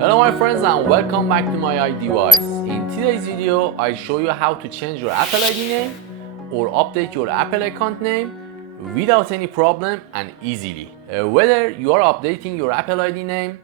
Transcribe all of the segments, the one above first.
Hello my friends and welcome back to my MyiDevice. In today's video, I'll show you how to change your Apple ID name or update your Apple account name without any problem and easily. Whether you are updating your Apple ID name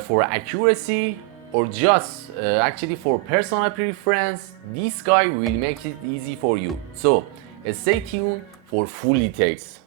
for accuracy or just actually for personal preference, this guy will make it easy for you. So stay tuned for full details.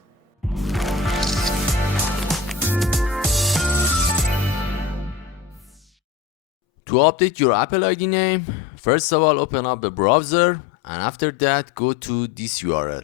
To update your Apple ID name, first of all open up the browser and after that go to this URL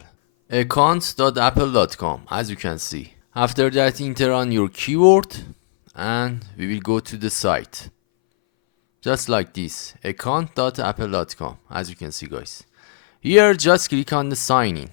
account.apple.com as you can see. After that enter on your keyword and we will go to the site. Just like this, account.apple.com as you can see guys. Here just click on the sign in.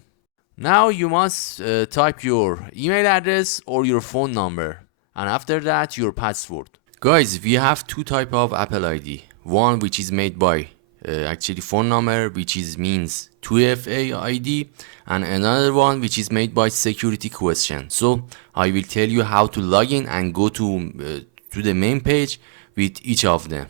Now you must type your email address or your phone number and after that your password. Guys, we have two type of Apple ID. One which is made by actually phone number, which is means 2FA ID, and another one which is made by security question. So I will tell you how to log in and go to the main page with each of them.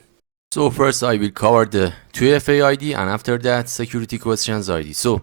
So first I will cover the 2FA ID and after that security questions ID. So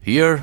here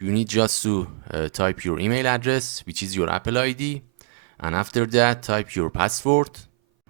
you need just to type your email address, which is your Apple ID. And after that type your password.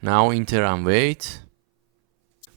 Now enter and wait.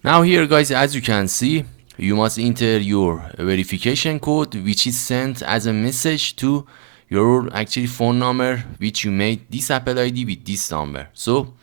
Now here guys, as you can see, you must enter your verification code which is sent as a message to your actually phone number which you made this Apple ID with this number. So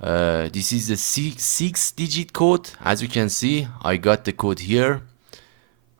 this is the six digit code. As you can see, I got the code here.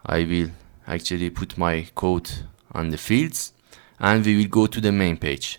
I will actually put my code on the fields and we will go to the main page.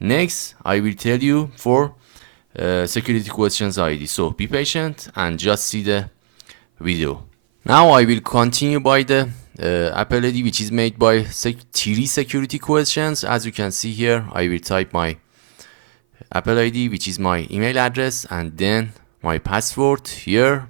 Next, I will tell you for security questions ID. So be patient and just see the video. Now I will continue by the Apple ID which is made by three security questions. As you can see here, I will type my Apple ID which is my email address and then my password here.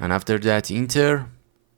And after that enter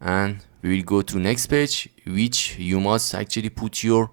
and we will go to next page which you must actually put your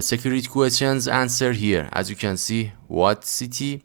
security questions answer here. As you can see, what city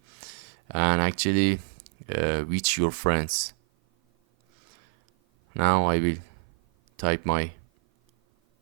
and actually which your friends. Now I will type my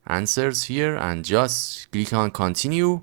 answers here and just click on continue.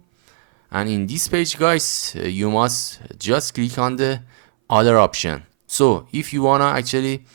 And in this page guys, you must just click on the other option. So if you wanna actually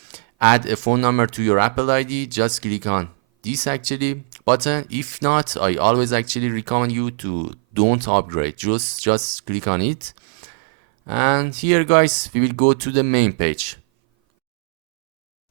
add a phone number to your Apple ID, just click on this actually button. If not, I always actually recommend you to don't upgrade, just click on it. And here guys, we will go to the main page.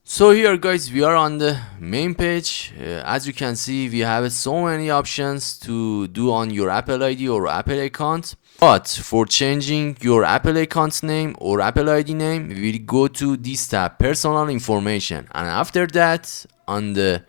So here guys, we are on the main page. As you can see, we have so many options to do on your Apple ID or Apple account. But for changing your Apple account name or Apple ID name, we will go to this tab, personal information. And after that, on the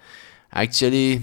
actually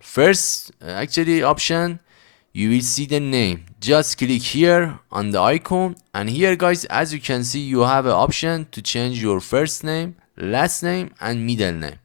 first actually option, you will see the name. Just click here on the icon. And here guys, as you can see, you have an option to change your first name, last name and middle name.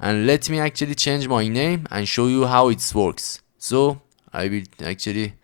And let me actually change my name and show you how it works. So I will actually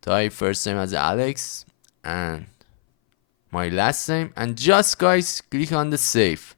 type first name as Alex and my last name and just guys click on the save.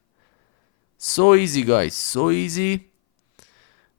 So easy guys, so easy.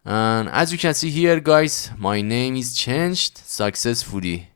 And as you can see here guys, my name is changed successfully.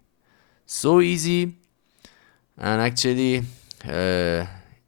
So easy and actually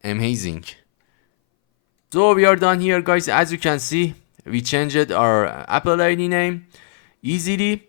amazing. So we are done here guys. As you can see, we changed our Apple ID name easily.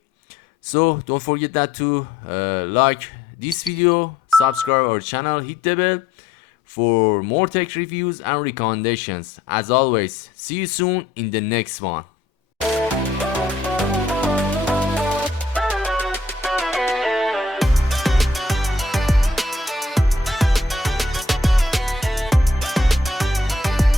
So don't forget that to like this video, subscribe our channel, hit the bell for more tech reviews and recommendations. As always, see you soon in the next one.